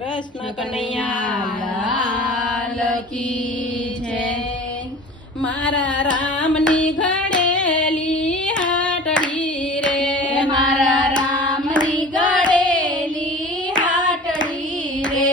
કૃષ્ણ કનૈયા લાલ કી જય। મારા રામની ઘડેલી હાટડી રે, મારા રામની ઘડેલી હાટડી રે,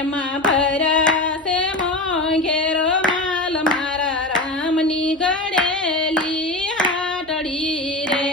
એમાં ભર્યા છે મોંઘેરો માલ મારા રામની ઘડેલી હાટડી રે,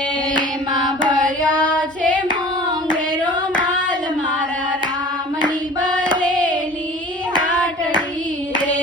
એમાં ભર્યા છે મોંઘેરો માલ મારા રામની ભરેલી હાટડી રે,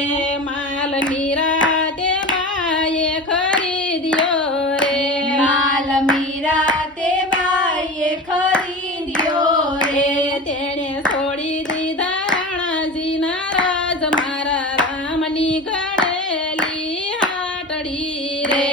માલ મીરા તે બાએ ખરીદ્યો રે, માલ મીરા તે બાઈએ ખરીદ્યો રે, તેણે છોડી દીધા રાણાજીના રાજ મારા રામની ઘડેલી હાટડી રે,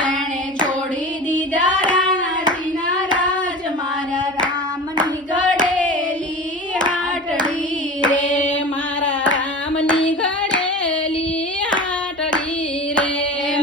તેણે છોડી દીધા રાણાજીના રાજ મારા રામની ઘડેલી હાટડી રે, મારા રામની ઘડેલી હાટડી રે,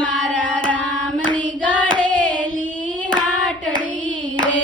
મારા રામની ઘડેલી હાટડી રે,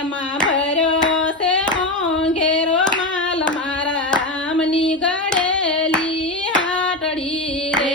એમાં ભર્યો છે મોંઘેરો માલ મારા રામની ઘડેલી હાટડી રે,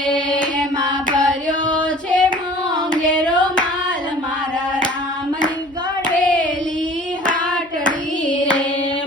એમાં ભર્યો છે મોંઘેરો માલ મારા રામની ઘડેલી હાટડી રે,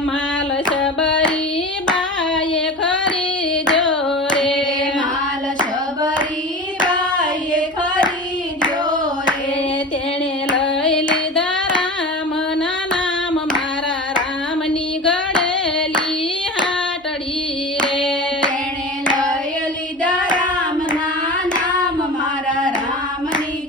માલ શબરી બાએ ખરીદ્યો રે, માલ શબરી બાઈએ ખરીદ્યો રે, તેણે લઈ લીધા રામના નામ મારા રામની ઘડેલી હાટડી રે, તેણે લઈ લીધા રામના નામ મારા રામની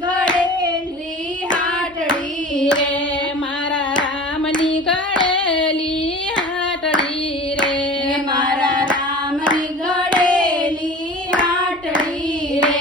ઘડેલી હાટડી રે, મારા રામની ઘડેલી હાટડી રે, મારા રામની ઘડેલી હાટડી રે,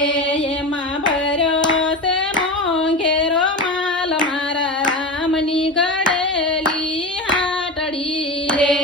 એમાં ભર્યો છે મોંઘેરો માલ મારા રામની ઘડેલી હાટડી રે, રે,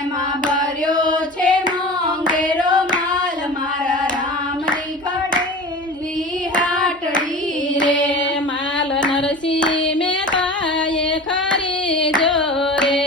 એમાં ભર્યો છે મોંઘેરો માલ મારા રામની ઘડેલી હાટડી રે, માલ નરસિંહ મહેતાએ ખરીદ્યો રે,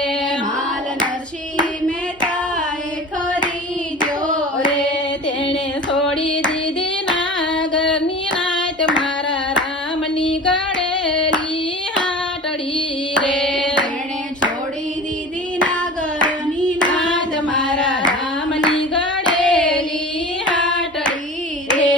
માલ નરસિંહ મહેતાએ ખરીદ્યો રે, તેણે છોડી દીધી નાગરની નાત મારા રામની ઘડેલી હાટડી રે, તેણે છોડી દીધી નાગરની નાદ મારા રામની ઘડેલી હાટડી રે,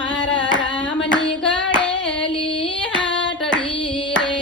મારા રામની ઘડેલી હાટડી રે,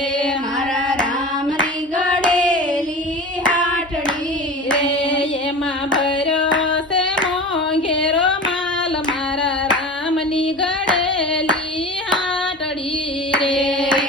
મારા રામની ઘડેલી હાટડી રે, રે, એમાં ભર્યો છે મોંઘેરો માલ મારા રામની ઘડેલી હાટડી રે,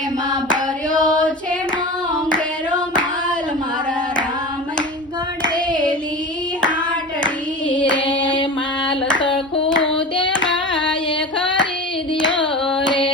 એમાં ભર્યો છે મોંઘેરો માલ મારા રામની ઘડેલી હાટડી રે, રે, માલ સખું દેવાએ ખરીદ્યો રે,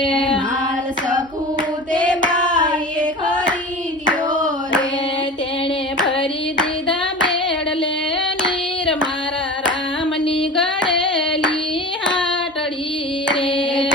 માલ સખું તે બાઈએ ખરીદ્યો રે, તેણે ભરી દીધા બેડલે નીર મારા રામની ઘડેલી હાટડી રે,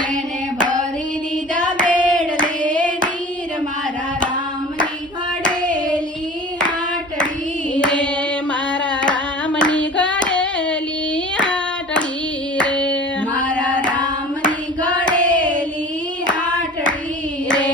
તેને ભરી દીધા બેડલે નીર મારા રામની ઘડેલી હાટડી રે, રે, મારા રામની ઘડેલી હાટડી રે, મારા રામની ઘડેલી હાટડી રે,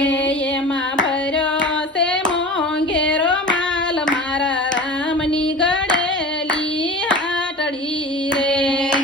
એમાં ભર્યો છે મોંઘેરો માલ મારા રામની ઘડેલી હાટડી રે,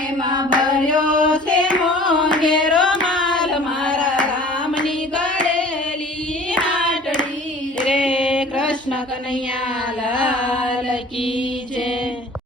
એમાં ભર્યો છે મોંઘેરો માલ મારા રામની ઘડેલી હાટડી રે, કૃષ્ણ કનૈયા લાલ કી જય।